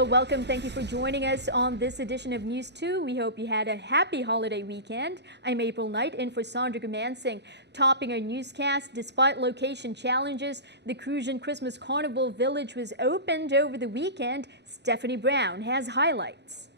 Hello, welcome. Thank you for joining us on this edition of News 2. We hope you had a happy holiday weekend. I'm April Knight in for Sandra Gumansing. Topping our newscast, despite location challenges, the Crucian Christmas Carnival Village was opened over the weekend. Stephanie Brown has highlights.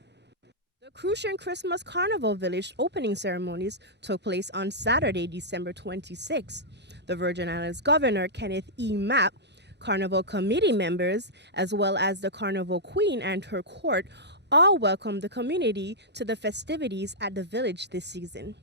The Crucian Christmas Carnival Village opening ceremonies took place on Saturday, December 26. The Virgin Islands Governor, Kenneth E. Mapp, Carnival committee members, as well as the Carnival Queen and her court, all welcomed the community to the festivities at the village this season.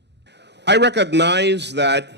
I recognize that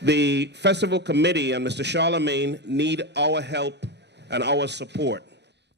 the festival committee and Mr. Charlemagne need our help and our support.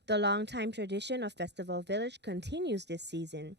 The longtime tradition of Festival Village continues this season,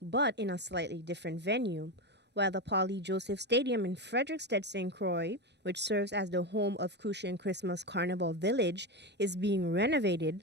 but in a slightly different venue. While the Paul E. Joseph Stadium in Frederiksted, St. Croix, which serves as the home of Crucian Christmas Carnival Village, is being renovated,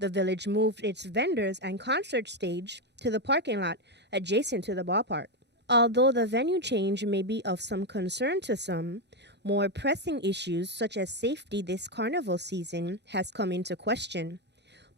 the village moved its vendors and concert stage to the parking lot adjacent to the ballpark. Although the venue change may be of some concern to some, more pressing issues such as safety this carnival season has come into question.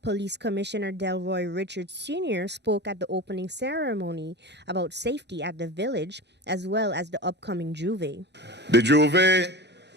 Police Commissioner Delroy Richards Sr. spoke at the opening ceremony about safety at the village as well as the upcoming Juve. The Juve,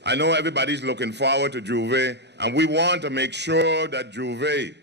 I know everybody's looking forward to Juve, and we want to make sure that Juve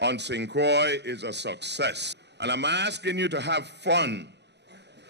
on St. Croix is a success. And I'm asking you to have fun.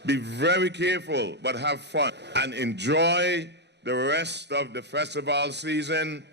Be very careful, but have fun and enjoy the rest of the festival season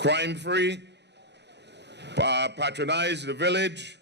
crime-free. Patronize the village.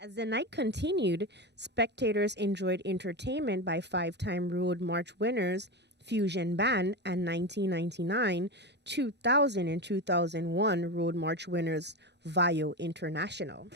As the night continued, spectators enjoyed entertainment by five-time Road March winners Fusion Band and 1999, 2000 and 2001 Road March winners Vaio International.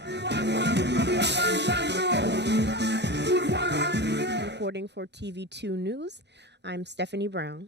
Reporting for TV2 News, I'm Stephanie Brown.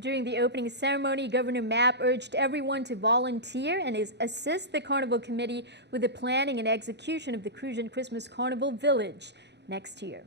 During the opening ceremony, Governor Mapp urged everyone to volunteer and assist the Carnival Committee with the planning and execution of the Crucian Christmas Carnival Village next year.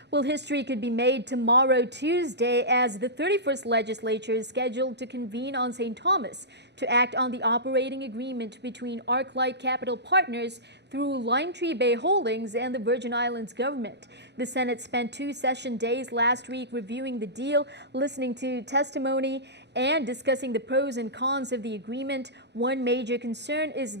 Well, history could be made tomorrow, Tuesday, as the 31st Legislature is scheduled to convene on St. Thomas to act on the operating agreement between ArcLight Capital Partners through Lime Tree Bay Holdings and the Virgin Islands government. The Senate spent 2 session days last week reviewing the deal, listening to testimony, and discussing the pros and cons of the agreement. One major concern is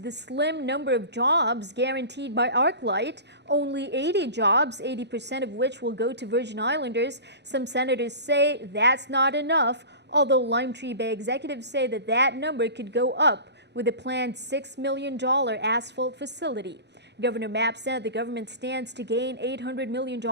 the slim number of jobs guaranteed by ArcLight. Only 80 jobs, 80% of which will go to Virgin Islanders. Some senators say that's not enough, although Lime Tree Bay executives say that that number could go up with a planned $6 million asphalt facility. Governor Mapp said the government stands to gain $800 million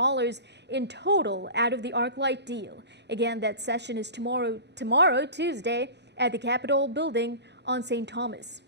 in total out of the ArcLight deal. Again, that session is tomorrow, Tuesday, at the Capitol building on St. Thomas.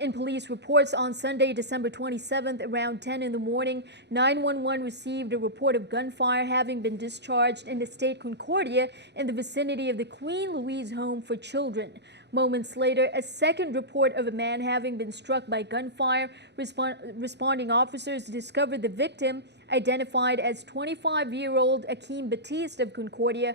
In police reports on Sunday, December 27th, around 10 in the morning, 911 received a report of gunfire having been discharged in the state Concordia in the vicinity of the Queen Louise Home for Children. Moments later, a second report of a man having been struck by gunfire. Responding officers discovered the victim, identified as 25-year-old Akeem Batiste of Concordia,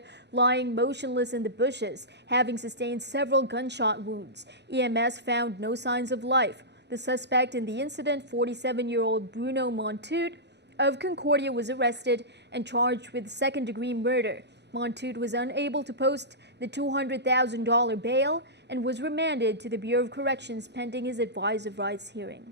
lying motionless in the bushes, having sustained several gunshot wounds. EMS found no signs of life. The suspect in the incident, 47-year-old Bruno Montude of Concordia, was arrested and charged with second-degree murder. Montude was unable to post the $200,000 bail and was remanded to the Bureau of Corrections pending his advice of rights hearing.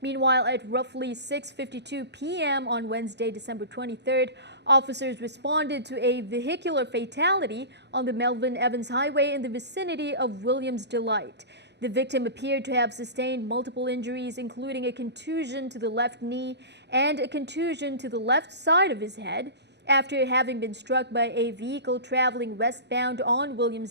Meanwhile, at roughly 6:52 p.m. on Wednesday, December 23rd, officers responded to a vehicular fatality on the Melvin Evans Highway in the vicinity of Williams Delight. The victim appeared to have sustained multiple injuries, including a contusion to the left knee and a contusion to the left side of his head, after having been struck by a vehicle traveling westbound on Williams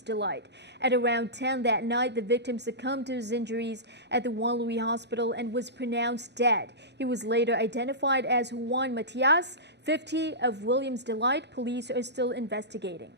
Delight. At around 10 that night, the victim succumbed to his injuries at the Juan Louis Hospital and was pronounced dead. He was later identified as Juan Matias, 50, of Williams Delight. Police are still investigating.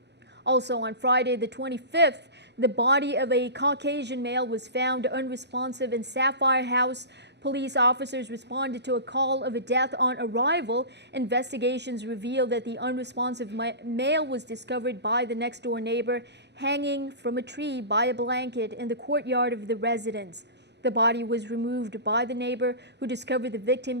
Also on Friday, the 25th, the body of a Caucasian male was found unresponsive in Sapphire House. Police officers responded to a call of a death on arrival. Investigations revealed that the unresponsive male was discovered by the next-door neighbor hanging from a tree by a blanket in the courtyard of the residence. The body was removed by the neighbor who discovered the victim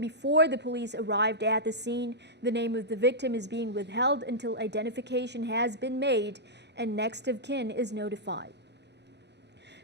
before the police arrived at the scene. The name of the victim is being withheld until identification has been made and next of kin is notified.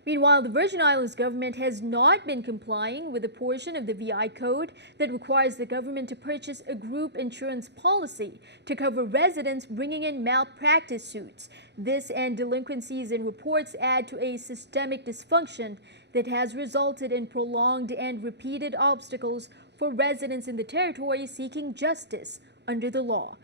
Meanwhile, the Virgin Islands government has not been complying with a portion of the VI code that requires the government to purchase a group insurance policy to cover residents bringing in malpractice suits. This and delinquencies in reports add to a systemic dysfunction that has resulted in prolonged and repeated obstacles for residents in the territory seeking justice under the law.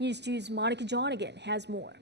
News2's Monica Jonigan has more.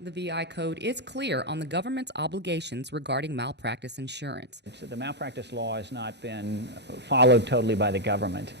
The VI code is clear on the government's obligations regarding malpractice insurance. So the malpractice law has not been followed totally by the government.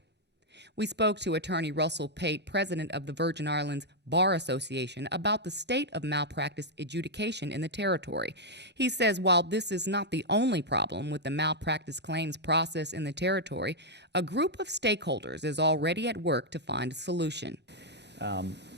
We spoke to attorney Russell Pate, president of the Virgin Islands Bar Association, about the state of malpractice adjudication in the territory. He says while this is not the only problem with the malpractice claims process in the territory, a group of stakeholders is already at work to find a solution.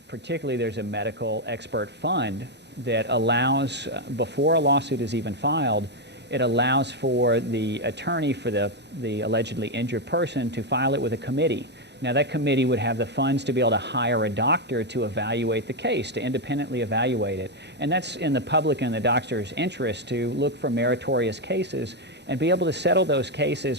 Particularly, there's a medical expert fund that allows, before a lawsuit is even filed, it allows for the attorney for the allegedly injured person to file it with a committee. Now, that committee would have the funds to be able to hire a doctor to evaluate the case, to independently evaluate it. And that's in the public and the doctor's interest to look for meritorious cases and be able to settle those cases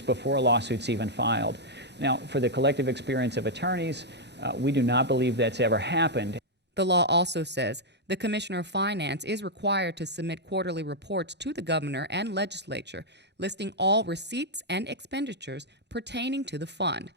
before a lawsuit's even filed. Now, for the collective experience of attorneys, we do not believe that's ever happened. The law also says the Commissioner of Finance is required to submit quarterly reports to the governor and legislature listing all receipts and expenditures pertaining to the fund.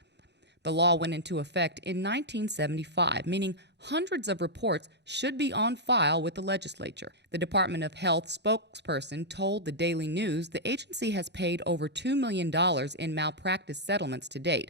The law went into effect in 1975, meaning hundreds of reports should be on file with the legislature. The Department of Health spokesperson told the Daily News the agency has paid over $2 million in malpractice settlements to date.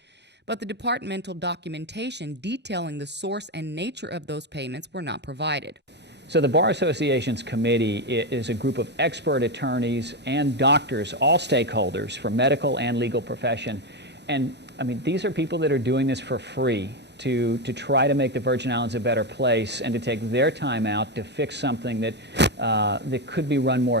But the departmental documentation detailing the source and nature of those payments were not provided. So the Bar Association's committee is a group of expert attorneys and doctors, all stakeholders from medical and legal profession. And I mean, these are people that are doing this for free to try to make the Virgin Islands a better place and to take their time out to fix something that, that could be run more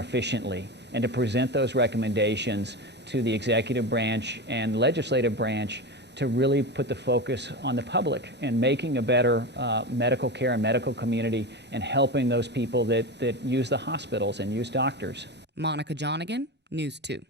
efficiently and to present those recommendations to the executive branch and legislative branch to really put the focus on the public and making a better medical care and medical community and helping those people that use the hospitals and use doctors. Monica Jonigan, News 2.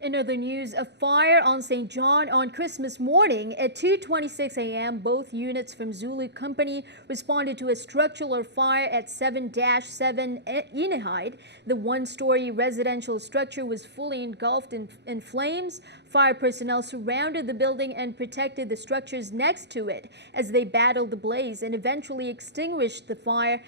In other news, a fire on St. John on Christmas morning at 2:26 a.m. Both units from Zulu Company responded to a structural fire at 7-7 Inahide. The one-story residential structure was fully engulfed in flames. Fire personnel surrounded the building and protected the structures next to it as they battled the blaze and eventually extinguished the fire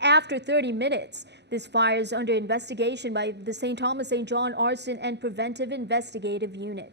after 30 minutes. This fire is under investigation by the St. Thomas St. John Arson and Preventive Investigative Unit.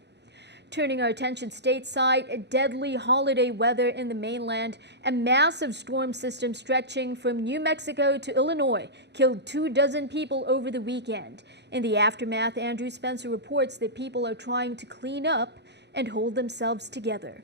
Turning our attention stateside, deadly holiday weather in the mainland. A massive storm system stretching from New Mexico to Illinois killed 24 people over the weekend. In the aftermath, Andrew Spencer reports that people are trying to clean up and hold themselves together.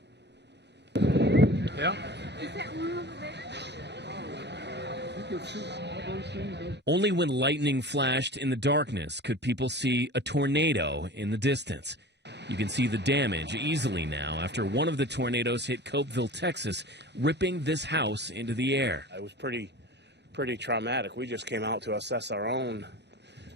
Yeah. Only when lightning flashed in the darkness could people see a tornado in the distance. You can see the damage easily now after one of the tornadoes hit Copeville, Texas, ripping this house into the air. It was pretty traumatic. We just came out to assess our own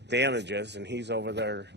damages, and he's over there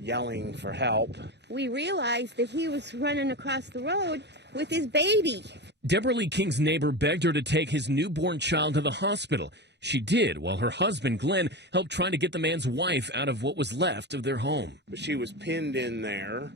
yelling for help. We realized that he was running across the road with his baby. Deborah Lee King's neighbor begged her to take his newborn child to the hospital. She did, while her husband, Glenn, helped try to get the man's wife out of what was left of their home. But she was pinned in there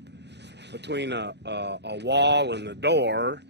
between a wall and the door.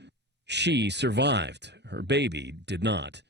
She survived. Her baby did not.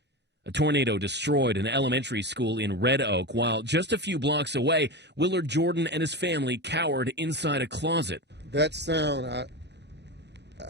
A tornado destroyed an elementary school in Red Oak, while just a few blocks away, Willard Jordan and his family cowered inside a closet. That sound,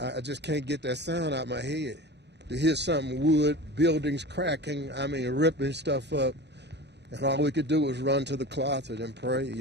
I just can't get that sound out of my head. To hear something, wood, buildings cracking, ripping stuff up, and all we could do was run to the closet and pray,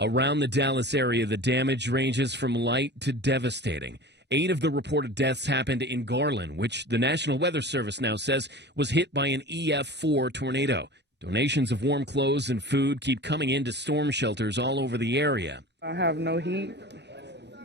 Around the Dallas area, the damage ranges from light to devastating. 8 of the reported deaths happened in Garland, which the National Weather Service now says was hit by an EF4 tornado. Donations of warm clothes and food keep coming into storm shelters all over the area. I have no heat,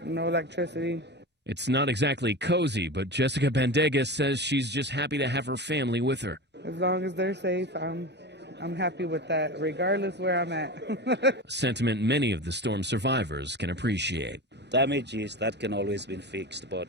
no electricity. It's not exactly cozy, but Jessica Bandegas says she's just happy to have her family with her. As long as they're safe, I'm happy with that, regardless where I'm at. Sentiment many of the storm survivors can appreciate. Damages, that can always be fixed, but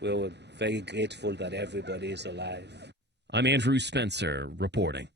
we're very grateful that everybody is alive. I'm Andrew Spencer reporting.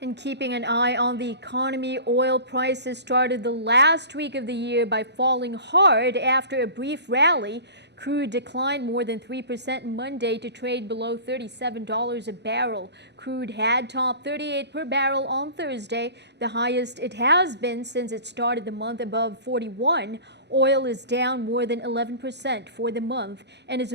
And keeping an eye on the economy, oil prices started the last week of the year by falling hard after a brief rally. Crude declined more than 3% Monday to trade below $37 a barrel. Crude had topped $38 per barrel on Thursday, the highest it has been since it started the month above $41. Oil is down more than 11% for the month and is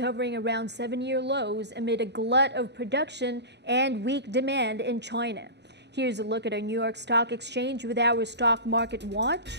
hovering around 7-year lows amid a glut of production and weak demand in China. Here's a look at our New York Stock Exchange with our Stock Market Watch.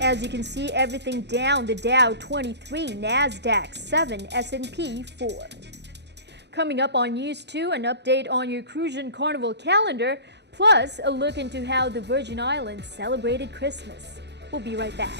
As you can see, everything down. The Dow 23, NASDAQ 7, S&P 4. Coming up on News 2, an update on your Crucian Carnival calendar, plus a look into how the Virgin Islands celebrated Christmas. We'll be right back.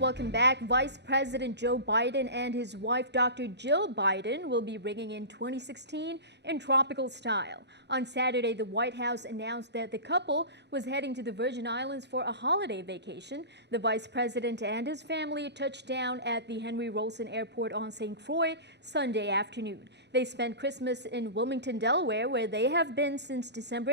Welcome back. Vice President Joe Biden and his wife, Dr. Jill Biden, will be ringing in 2016 in tropical style. On Saturday, the White House announced that the couple was heading to the Virgin Islands for a holiday vacation. The vice president and his family touched down at the Henry Rolson Airport on St. Croix Sunday afternoon. They spent Christmas in Wilmington, Delaware, where they have been since December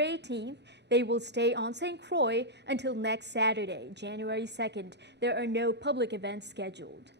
18th. They will stay on St. Croix until next Saturday, January 2nd. There are no public events scheduled.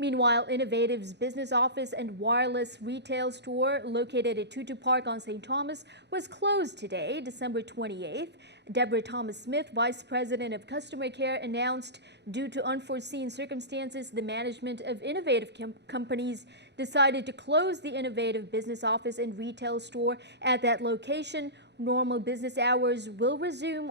Meanwhile, Innovative's business office and wireless retail store located at Tutu Park on St. Thomas was closed today, December 28th. Deborah Thomas-Smith, Vice President of Customer Care, announced due to unforeseen circumstances, the management of Innovative companies decided to close the Innovative business office and retail store at that location. Normal business hours will resume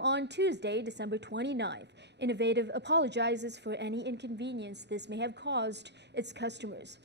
on Tuesday, December 29th. Innovative apologizes for any inconvenience this may have caused its customers.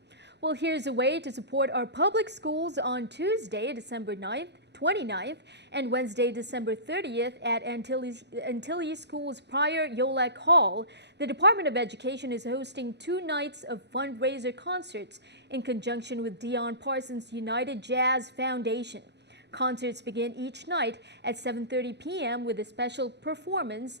Well, here's a way to support our public schools on Tuesday, December 29th, and Wednesday, December 30th at Antilles School's Prior Yolek Hall. The Department of Education is hosting 2 nights of fundraiser concerts in conjunction with Dion Parsons United Jazz Foundation. Concerts begin each night at 7:30 p.m. with a special performance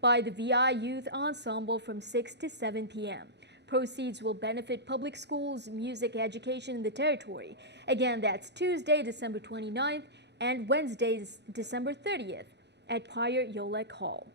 by the VI Youth Ensemble from 6 to 7 p.m. Proceeds will benefit public schools, music education in the territory. Again, that's Tuesday, December 29th and Wednesday, December 30th at Prior Yolek Hall.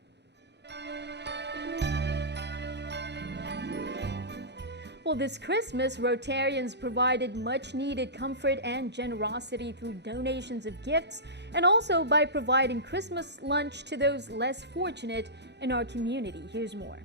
Well, this Christmas, Rotarians provided much-needed comfort and generosity through donations of gifts and also by providing Christmas lunch to those less fortunate in our community. Here's more.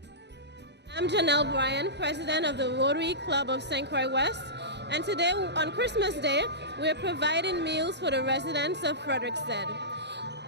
I'm Janelle Bryan, president of the Rotary Club of St. Croix West, and today on Christmas Day, we're providing meals for the residents of Frederiksted.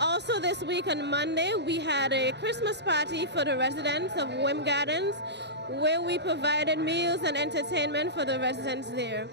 Also this week on Monday, we had a Christmas party for the residents of Wim Gardens, where we provided meals and entertainment for the residents there.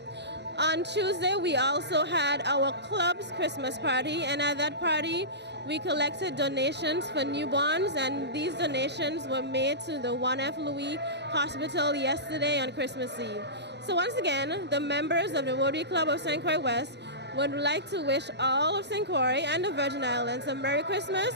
On Tuesday, we also had our club's Christmas party, and at that party, we collected donations for newborns, and these donations were made to the 1F Louis Hospital yesterday on Christmas Eve. So once again, the members of the Rotary Club of St. Croix West would like to wish all of St. Croix and the Virgin Islands a Merry Christmas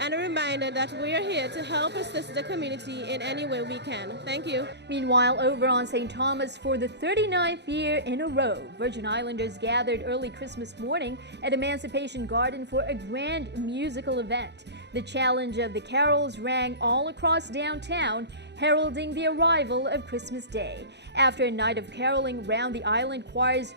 and a reminder that we are here to help assist the community in any way we can. Thank you. Meanwhile, over on St. Thomas, for the 39th year in a row, Virgin Islanders gathered early Christmas morning at Emancipation Garden for a grand musical event. The challenge of the carols rang all across downtown, heralding the arrival of Christmas Day. After a night of caroling round the island, choirs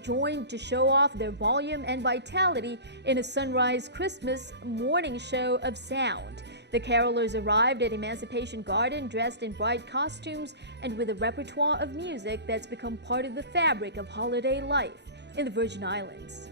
joined to show off their volume and vitality in a sunrise Christmas morning show of sound. The carolers arrived at Emancipation Garden dressed in bright costumes and with a repertoire of music that's become part of the fabric of holiday life in the Virgin Islands.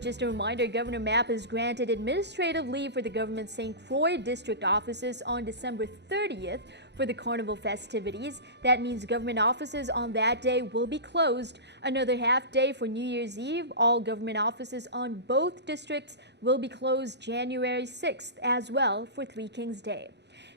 Just a reminder, Governor Mapp has granted administrative leave for the government's St. Croix district offices on December 30th for the carnival festivities. That means government offices on that day will be closed. Another half day for New Year's Eve. All government offices on both districts will be closed January 6th as well for Three Kings Day.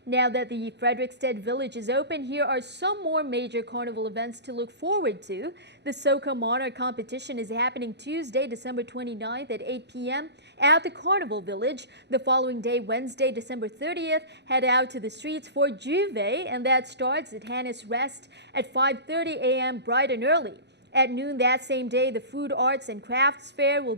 Now that the Frederiksted Village is open, here are some more major carnival events to look forward to. The Soca Monarch competition is happening Tuesday, December 29th at 8 p.m. at the Carnival Village. The following day, Wednesday, December 30th, head out to the streets for Juve, and that starts at Hannes Rest at 5:30 a.m. bright and early. At noon that same day, the Food, Arts and Crafts Fair will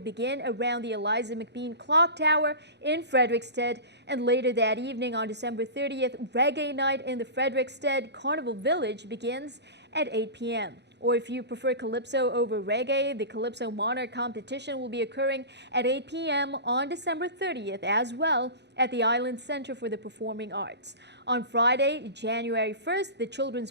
begin around the Eliza McBean Clock Tower in Frederiksted. And later that evening on December 30th, Reggae Night in the Frederiksted Carnival Village begins at 8 p.m. Or if you prefer Calypso over Reggae, the Calypso Monarch competition will be occurring at 8 p.m. on December 30th as well at the Island Center for the Performing Arts. On Friday, January 1st, the Children's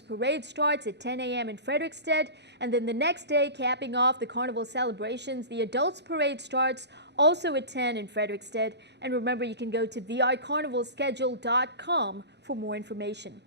Parade starts at 10 a.m. in Frederiksted, and then the next day, capping off the carnival celebrations, the Adults Parade starts also at 10 in Frederiksted. And remember, you can go to vicarnivalschedule.com for more information.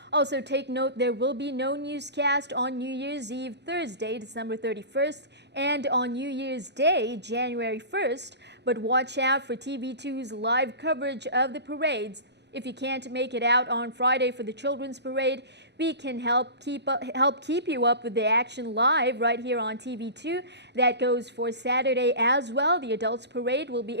Also, take note, there will be no newscast on New Year's Eve, Thursday, December 31st, and on New Year's Day, January 1st, but watch out for TV2's live coverage of the parades. If you can't make it out on Friday for the Children's Parade, we can help keep you up with the action live right here on TV2. That goes for Saturday as well. The Adults Parade will be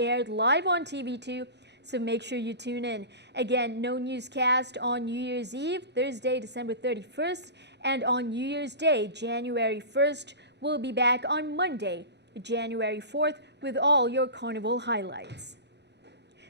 aired live on TV2. So make sure you tune in. Again, no newscast on New Year's Eve, Thursday, December 31st, and on New Year's Day, January 1st. We'll be back on Monday, January 4th, with all your carnival highlights.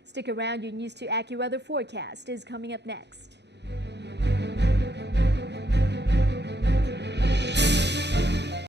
Stick around, your News 2 AccuWeather forecast is coming up next.